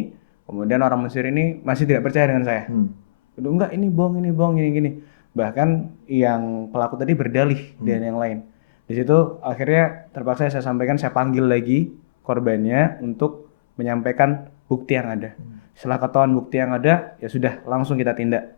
Kemudian orang Mesir ini masih tidak percaya dengan saya. Enggak, ini bohong, gini. Bahkan yang pelaku tadi berdalih dengan yang lain. Di situ akhirnya terpaksa saya sampaikan, saya panggil lagi korbannya untuk menyampaikan bukti yang ada. Setelah ketahuan bukti yang ada, ya sudah, langsung kita tindak.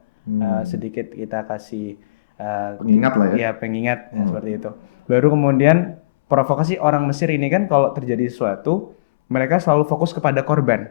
Sedikit kita kasih pengingat lah ya. Ya, pengingat ya, seperti itu. Baru kemudian provokasi orang Mesir ini kan kalau terjadi sesuatu, mereka selalu fokus kepada korban.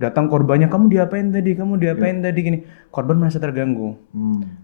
Datang korbannya, kamu diapain tadi gini. Korban merasa terganggu.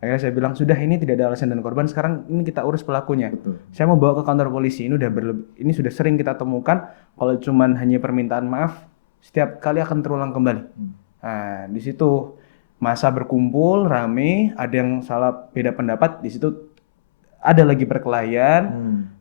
Akhirnya saya bilang, sudah, ini tidak ada alasan dan korban, sekarang ini kita urus pelakunya. Betul. Saya mau bawa ke kantor polisi. Ini sudah sering kita temukan, kalau cuman hanya permintaan maaf setiap kali akan terulang kembali. Nah, di situ masa berkumpul rame, ada yang salah beda pendapat, di situ ada lagi perkelahian.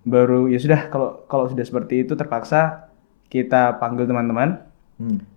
Baru ya sudah, kalau sudah seperti itu terpaksa kita panggil teman-teman.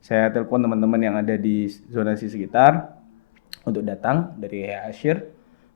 Saya telepon teman-teman yang ada di zonasi sekitar untuk datang dari Asyir.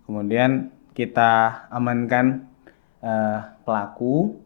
Kemudian kita amankan pelaku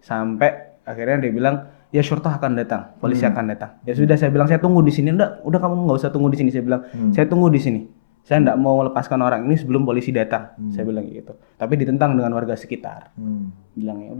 sampai akhirnya dia bilang, ya syurtah akan datang, polisi akan datang. Ya sudah, saya bilang, saya tunggu di sini. Udah kamu nggak usah tunggu di sini. Saya bilang, saya tunggu di sini. Saya nggak mau melepaskan orang ini sebelum polisi datang. Saya bilang gitu. Tapi ditentang dengan warga sekitar. Bilangnya,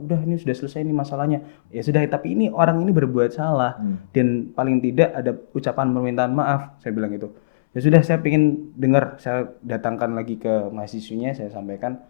udah ini sudah selesai ini masalahnya. Ya sudah, tapi ini orang ini berbuat salah dan paling tidak ada ucapan permintaan maaf. Saya bilang gitu. Ya sudah, saya ingin dengar. Saya datangkan lagi ke mahasiswinya, saya sampaikan,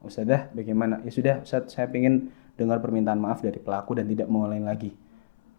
Ustadzah bagaimana? Ya sudah Ustadz, saya ingin dengar permintaan maaf dari pelaku dan tidak mengulangi lagi.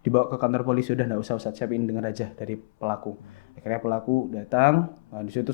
Dibawa ke kantor polisi, udah nggak usah Ustadz, saya ingin dengar aja dari pelaku. Akhirnya pelaku datang. Nah, di situ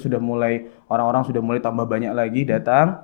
orang-orang sudah mulai tambah banyak lagi datang.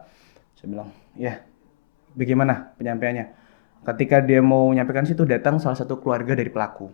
Saya bilang, ya bagaimana penyampaiannya? Ketika dia mau menyampaikan situ, datang salah satu keluarga dari pelaku.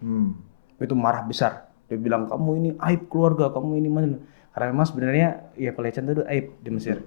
Itu marah besar. Dia bilang kamu ini aib keluarga, kamu ini mana. Karena memang sebenarnya ya pelecehan itu aib di Mesir.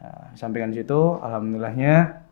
Nah, sampaikan situ, alhamdulillahnya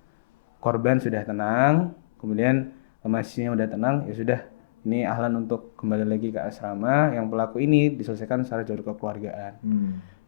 korban sudah tenang, kemudian mahasiswanya udah tenang, ya sudah, ini ahlan untuk kembali lagi ke asrama, yang pelaku ini diselesaikan secara jalur kekeluargaan.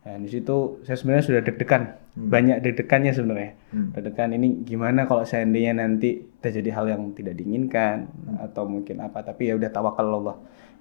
Nah, di situ saya sebenarnya sudah deg-degan, banyak deg-degannya sebenarnya. Deg-degan ini gimana kalau seandainya nanti terjadi hal yang tidak diinginkan atau mungkin apa, tapi ya udah tawakal Allah.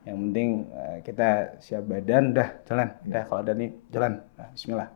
Yang penting kita siap badan, udah jalan, udah kalau ada nih jalan, nah, Bismillah.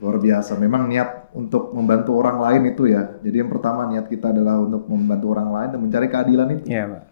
Luar biasa, memang niat untuk membantu orang lain itu ya. Jadi yang pertama niat kita adalah untuk membantu orang lain dan mencari keadilan itu. Iya, Pak.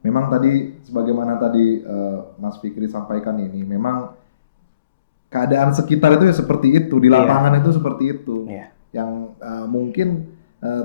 Memang tadi sebagaimana tadi Mas Fikri sampaikan ini, memang keadaan sekitar itu ya seperti itu, di lapangan itu seperti itu. Iya. Yang mungkin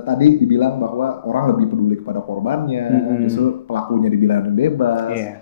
tadi dibilang bahwa orang lebih peduli kepada korbannya, justru pelakunya dibilang bebas. Iya.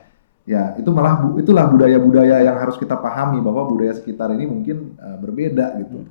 Ya, itu malah itulah budaya-budaya yang harus kita pahami bahwa budaya sekitar ini mungkin berbeda gitu.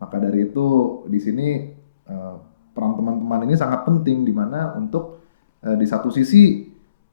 Maka dari itu di sini peran teman-teman ini sangat penting, di mana untuk di satu sisi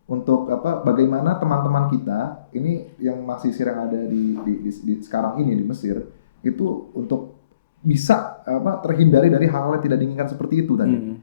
untuk bagaimana teman-teman kita ini yang masih yang ada di sekarang ini di Mesir itu untuk bisa terhindari dari hal-hal yang tidak diinginkan seperti itu tadi.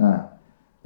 Nah,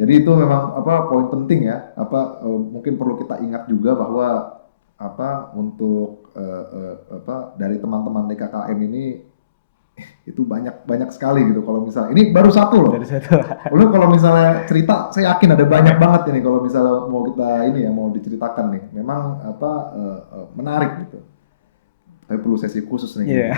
jadi itu memang poin penting ya. Mungkin perlu kita ingat juga bahwa untuk dari teman-teman DKKM ini itu banyak sekali gitu. Kalau misalnya ini baru satu loh. Dari satu. Lalu kalau misalnya cerita, saya yakin ada banyak banget ini kalau misalnya mau kita ini ya mau diceritakan nih. Memang menarik gitu. Tapi perlu sesi khusus nih. Iya.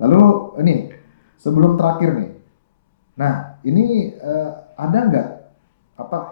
Lalu ini sebelum terakhir nih. Nah, ini ada nggak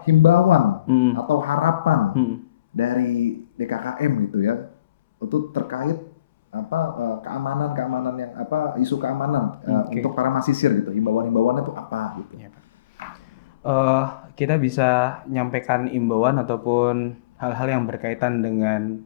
himbauan atau harapan dari DKKM gitu ya untuk terkait keamanan yang isu keamanan untuk para mahasiswa gitu, himbauannya itu apa gitu? Ya, Pak. Kita bisa nyampaikan imbauan ataupun hal-hal yang berkaitan dengan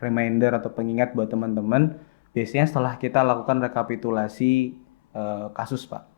reminder atau pengingat buat teman-teman biasanya setelah kita lakukan rekapitulasi kasus, Pak.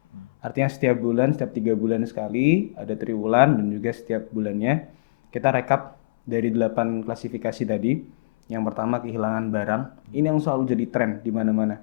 Artinya setiap bulan, setiap 3 bulan sekali ada triwulan dan juga setiap bulannya kita rekap dari 8 klasifikasi tadi. Yang pertama kehilangan barang. Ini yang selalu jadi tren di mana-mana.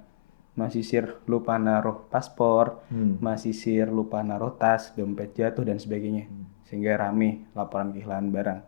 Mahasiswa lupa naruh paspor, mahasiswa lupa naruh tas, dompet jatuh dan sebagainya. Sehingga rame laporan kehilangan barang.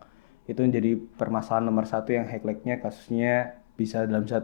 Itu menjadi permasalahan nomor 1 yang highlight-nya kasusnya bisa dalam 1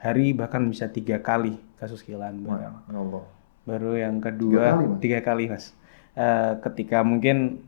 hari bahkan bisa 3 kali kasus kehilangan barang. Allah. Baru yang kedua 3 kali mas. Ketika mungkin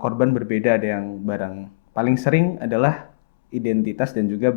korban berbeda, ada yang barang paling sering adalah identitas dan juga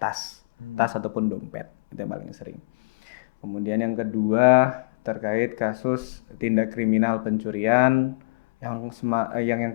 tas ataupun dompet, itu yang paling sering. Kemudian yang kedua terkait kasus tindak kriminal pencurian yang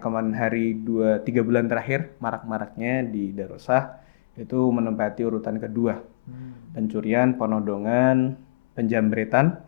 kemarin hari 3 bulan terakhir marak-maraknya di Darosah itu menempati urutan kedua. Pencurian, penodongan, penjamretan,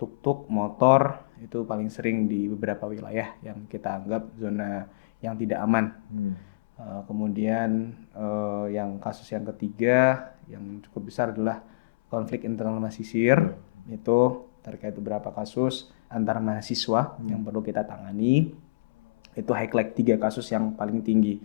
tuk-tuk, motor itu paling sering di beberapa wilayah yang kita anggap zona yang tidak aman. Kemudian yang kasus yang ketiga yang cukup besar adalah konflik internal mahasiswa. Itu terkait beberapa kasus antar mahasiswa yang perlu kita tangani. Itu highlight 3 kasus yang paling tinggi.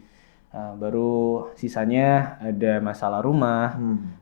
Baru sisanya ada masalah rumah,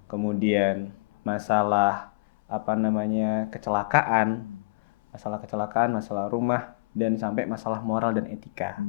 kemudian masalah kecelakaan, masalah rumah, dan sampai masalah moral dan etika.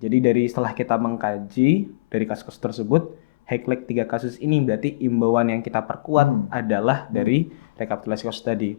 Jadi setelah kita mengkaji dari kasus-kasus tersebut, highlight 3 kasus ini berarti imbauan yang kita perkuat adalah dari rekapitulasi kasus tadi.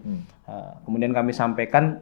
Kemudian kami sampaikan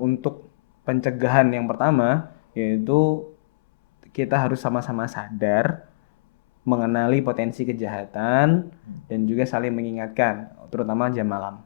untuk pencegahan yang pertama, yaitu kita harus sama-sama sadar mengenali potensi kejahatan dan juga saling mengingatkan, terutama jam malam.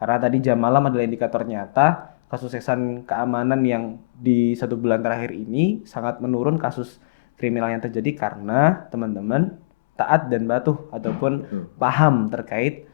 Karena tadi jam malam adalah indikator nyata kasus seksual keamanan yang di 1 bulan terakhir ini sangat menurun kasus kriminal yang terjadi karena teman-teman taat dan patuh ataupun paham terkait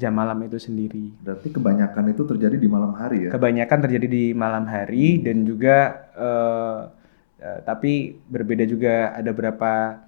jam malam itu sendiri. Berarti kebanyakan itu terjadi di malam hari ya? Kebanyakan terjadi di malam hari dan juga tapi berbeda juga, ada berapa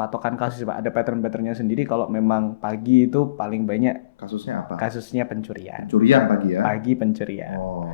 patokan kasus Pak, ada pattern-patternnya sendiri. Kalau memang pagi itu paling banyak kasusnya apa? Kasusnya pencurian. Pencurian pagi ya? Pagi pencurian. Oh.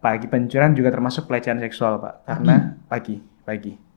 Pagi pencurian juga termasuk pelecehan seksual Pak, karena pagi.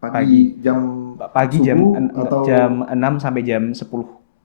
Pagi jam Pagi subuh atau jam 6 sampai jam 10.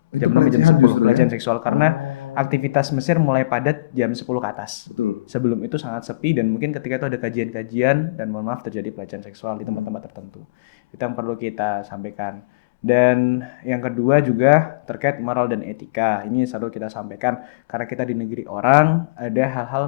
itu Jam 6 sampai jam pelecehan 10 justru ya? pelecehan seksual karena Oh, aktivitas Mesir mulai padat jam 10 ke atas. betul. Sebelum itu sangat sepi dan mungkin ketika itu ada kajian-kajian dan mohon maaf terjadi pelecehan seksual di tempat-tempat tertentu. Itu yang perlu kita sampaikan. Dan yang kedua juga terkait moral dan etika. Ini selalu kita sampaikan karena kita di negeri orang ada hal-hal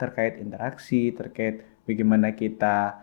terkait interaksi, terkait bagaimana kita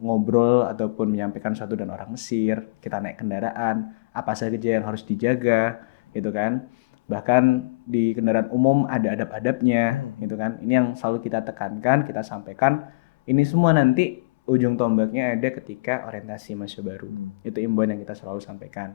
ngobrol ataupun menyampaikan sesuatu dan orang Mesir, kita naik kendaraan, apa saja yang harus dijaga, gitu kan. Bahkan di kendaraan umum ada adab-adabnya, gitu kan. Ini yang selalu kita tekankan, kita sampaikan. Ini semua nanti ujung tombaknya ada ketika orientasi mahasiswa baru. Itu imbauan yang kita selalu sampaikan.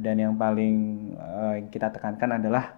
Dan yang paling kita tekankan adalah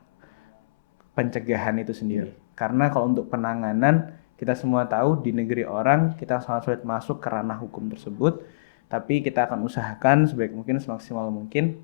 pencegahan itu sendiri. Karena kalau untuk penanganan, kita semua tahu di negeri orang kita sangat sulit masuk ke ranah hukum tersebut, tapi kita akan usahakan sebaik mungkin, semaksimal mungkin,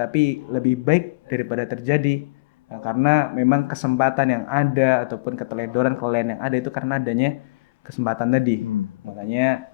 tapi lebih baik daripada terjadi. Nah, karena memang kesempatan yang ada ataupun keteledoran yang ada itu karena adanya kesempatan tadi. Makanya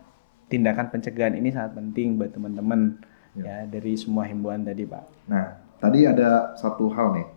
tindakan pencegahan ini sangat penting buat teman-teman ya dari semua himbauan tadi, Pak. Nah, tadi ada satu hal nih.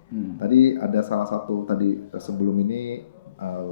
Tadi ada salah satu tadi sebelum ini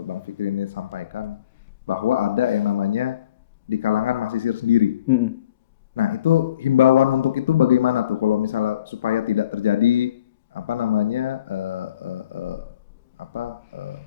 Bang Fikri ini sampaikan bahwa ada yang namanya di kalangan mahasiswa sendiri. Nah, itu himbauan untuk itu bagaimana tuh kalau misalnya supaya tidak terjadi apa namanya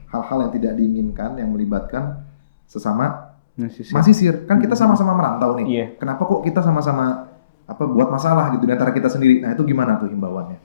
hal-hal yang tidak diinginkan yang melibatkan sesama mahasiswa. Kan kita sama-sama merantau nih. Iya. Kenapa kok kita sama-sama buat masalah gitu di antara kita sendiri? Nah, itu gimana tuh himbauannya?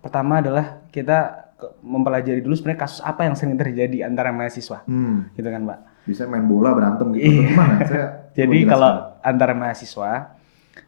Pertama adalah kita mempelajari dulu sebenarnya kasus apa yang sering terjadi antara mahasiswa, gitu kan, Pak? Bisa main bola berantem gitu atau gimana? Jadi kalau antara mahasiswa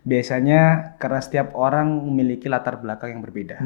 biasanya karena setiap orang memiliki latar belakang yang berbeda.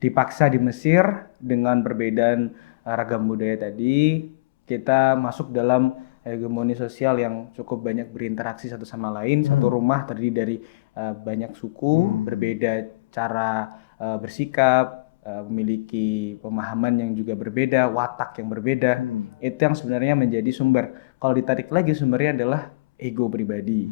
Dipaksa di Mesir dengan perbedaan ragam budaya tadi, kita masuk dalam hegemoni sosial yang cukup banyak berinteraksi satu sama lain. Satu rumah terdiri dari banyak suku, berbeda cara bersikap, memiliki pemahaman yang juga berbeda, watak yang berbeda. Itu yang sebenarnya menjadi sumber. Kalau ditarik lagi sumbernya adalah ego pribadi.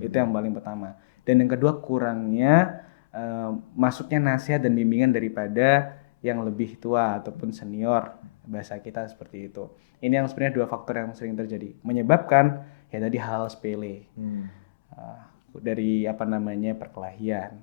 Itu yang paling pertama. Dan yang kedua kurangnya masuknya nasihat dan bimbingan daripada yang lebih tua ataupun senior, bahasa kita seperti itu. Ini yang sebenarnya dua faktor yang sering terjadi menyebabkan ya tadi hal sepele dari perkelahian,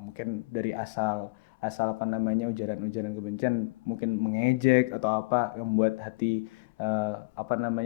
mungkin dari asal ujaran-ujaran kebencian, mungkin mengejek atau apa yang membuat hati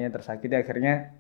tersakiti, akhirnya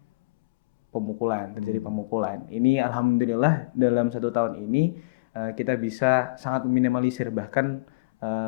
terjadi pemukulan. Ini alhamdulillah dalam 1 tahun ini kita bisa sangat meminimalisir, bahkan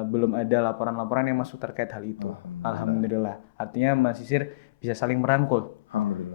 belum ada laporan-laporan yang masuk terkait hal itu. Alhamdulillah. Artinya mahasiswa bisa saling merangkul.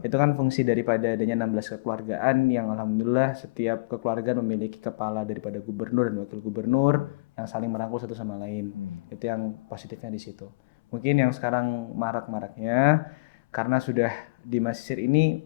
Itu kan fungsi daripada adanya 16 kekeluargaan yang alhamdulillah setiap kekeluargaan memiliki kepala daripada gubernur dan wakil gubernur yang saling merangkul satu sama lain. Itu yang positifnya di situ. Mungkin yang sekarang marak-maraknya karena sudah di mahasiswa ini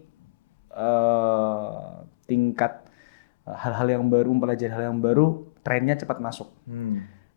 tingkat hal-hal yang baru, mempelajari hal yang baru, trennya cepat masuk.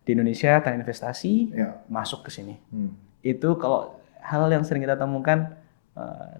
Di Indonesia tren investasi masuk ke sini. Itu kalau hal yang sering kita temukan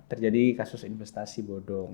terjadi kasus investasi bodong.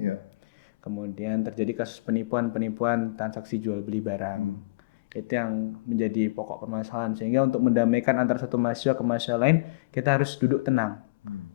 Kemudian terjadi kasus penipuan transaksi jual beli barang. Itu yang menjadi pokok permasalahan, sehingga untuk mendamaikan antara satu mahasiswa ke mahasiswa lain kita harus duduk tenang.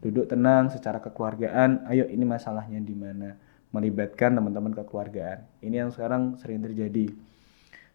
Duduk tenang secara kekeluargaan, ayo ini masalahnya di mana, melibatkan teman-teman kekeluargaan. Ini yang sekarang sering terjadi.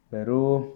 Baru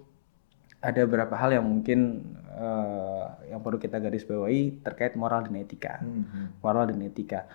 ada beberapa hal yang mungkin yang perlu kita garis bawahi terkait moral dan etika. Moral dan etika,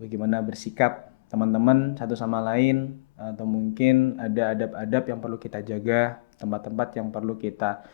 bagaimana bersikap teman-teman satu sama lain, atau mungkin ada adab-adab yang perlu kita jaga, tempat-tempat yang perlu kita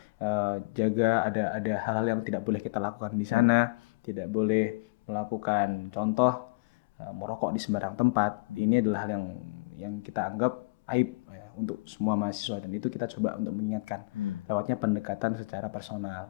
jaga, ada hal-hal yang tidak boleh kita lakukan di sana, tidak boleh melakukan contoh merokok di sembarang tempat. Ini adalah hal yang kita anggap aib untuk semua mahasiswa, dan itu kita coba untuk mengingatkan lewatnya pendekatan secara personal.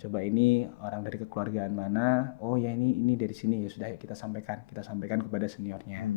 Coba ini orang dari kekeluargaan mana, oh ya ini dari sini, ya sudah kita sampaikan kepada seniornya.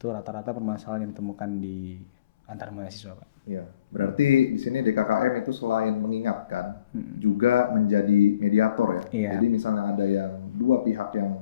Itu rata-rata permasalahan yang ditemukan di antar mahasiswa, Pak. Ya, berarti di sini DKKM itu selain mengingatkan juga menjadi mediator ya. Jadi misalnya ada yang dua pihak yang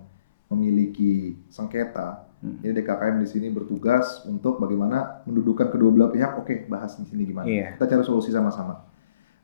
memiliki sengketa, Jadi DKKM di sini bertugas untuk bagaimana mendudukan kedua belah pihak. Oke, bahas di sini gimana. Iya. Kita cari solusi sama-sama.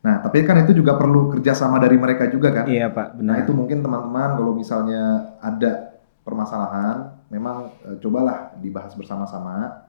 Nah, tapi kan itu juga perlu kerjasama dari mereka juga kan. Iya Pak, Nah, benar. itu mungkin teman-teman kalau misalnya ada permasalahan, memang cobalah dibahas bersama-sama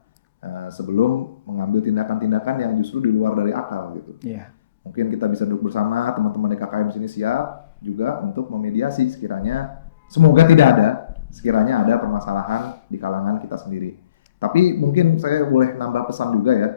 sebelum mengambil tindakan-tindakan yang justru di luar dari akal gitu. Iya. Mungkin kita bisa duduk bersama, teman-teman DKKM sini siap juga untuk memediasi sekiranya, semoga tidak ada, sekiranya ada permasalahan di kalangan kita sendiri. Tapi mungkin saya boleh nambah pesan juga ya,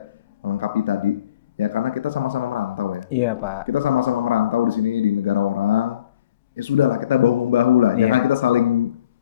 melengkapi tadi. Ya karena kita sama-sama merantau ya. Iya Pak. Kita sama-sama merantau di sini di negara orang. Ya sudahlah, kita bahu-membahu lah. Iya. Jangan kita saling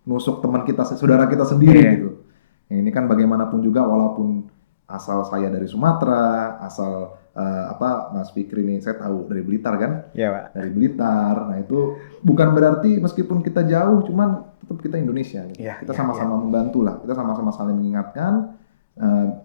nusuk teman kita, saudara kita sendiri Iya. gitu. Ya, ini kan bagaimanapun juga walaupun asal saya dari Sumatera, asal Mas Fikri ini saya tahu dari Blitar kan, Iya Pak. dari Blitar. Nah itu bukan berarti meskipun kita jauh, cuman tetap kita Indonesia. Gitu. Iya, Kita iya, sama-sama membantu lah. Kita sama-sama saling mengingatkan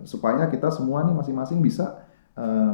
supaya kita semua nih masing-masing bisa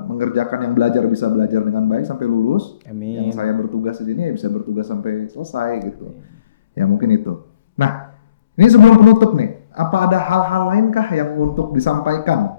mengerjakan, yang belajar bisa belajar dengan baik sampai lulus. Amin. Yang saya bertugas di sini ya bisa bertugas sampai selesai gitu. Ya mungkin itu. Nah ini sebelum penutup nih, apa ada hal-hal lainkah yang untuk disampaikan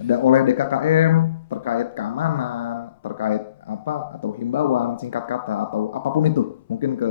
oleh DKKM terkait keamanan, terkait apa atau himbauan singkat kata atau apapun itu, mungkin ke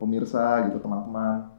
pemirsa gitu teman-teman.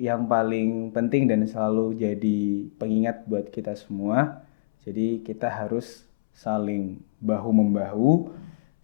Yang paling penting dan selalu jadi pengingat buat kita semua, jadi kita harus saling bahu-membahu,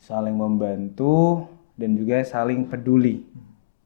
saling membantu, dan juga saling peduli.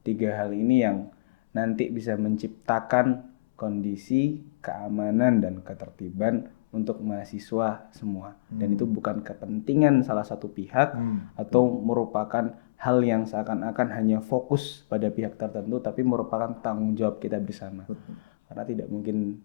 3 hal ini yang nanti bisa menciptakan kondisi keamanan dan ketertiban untuk mahasiswa semua. Dan itu bukan kepentingan salah satu pihak atau merupakan hal yang seakan-akan hanya fokus pada pihak tertentu, tapi merupakan tanggung jawab kita bersama. Karena tidak mungkin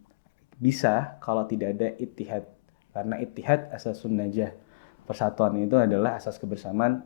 bisa kalau tidak ada ittihad. Karena ittihad asasun najah. Persatuan itu adalah asas kebersamaan,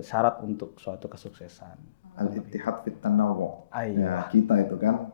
syarat untuk suatu kesuksesan. Al-ittihad fit tanawwu. Ya, kita itu kan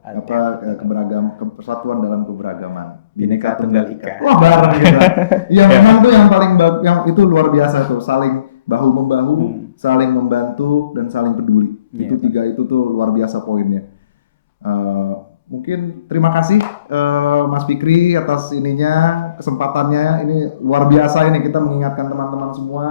persatuan dalam keberagaman. Bhinneka Tunggal Ika. Wah, bareng kita. Iya, memang tuh yang paling yang itu luar biasa tuh, saling bahu-membahu, saling membantu dan saling peduli. Itu 3 itu tuh luar biasa poinnya. Mungkin terima kasih Mas Fikri atas kesempatannya. Ini luar biasa ini, kita mengingatkan teman-teman semua,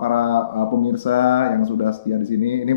para pemirsa yang sudah setia di sini. Ini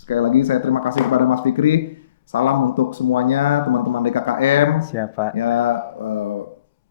sekali lagi saya terima kasih kepada Mas Fikri. Salam untuk semuanya teman-teman DKKM. Siapa? Ya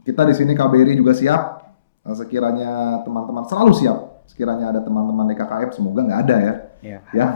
kita di sini KBRI juga siap. Sekiranya teman-teman selalu siap. Sekiranya ada teman-teman DKKM, semoga nggak ada ya. Iya. Ya.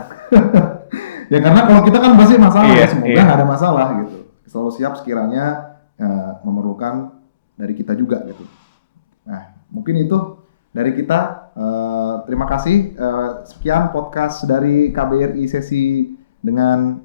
Ya karena kalau kita kan pasti masalah, semoga nggak ada masalah gitu. Selalu siap sekiranya memerlukan dari kita juga gitu. Nah mungkin itu dari kita. Terima kasih. Sekian podcast dari KBRI sesi dengan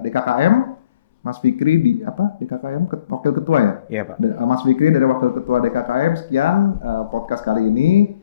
DKKM. Mas Fikri di DKKM wakil ketua ya? Iya Pak. Mas Fikri dari wakil ketua DKKM. Sekian podcast kali ini.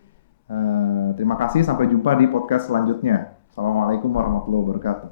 Terima kasih. Sampai jumpa di podcast selanjutnya. Assalamualaikum warahmatullahi wabarakatuh.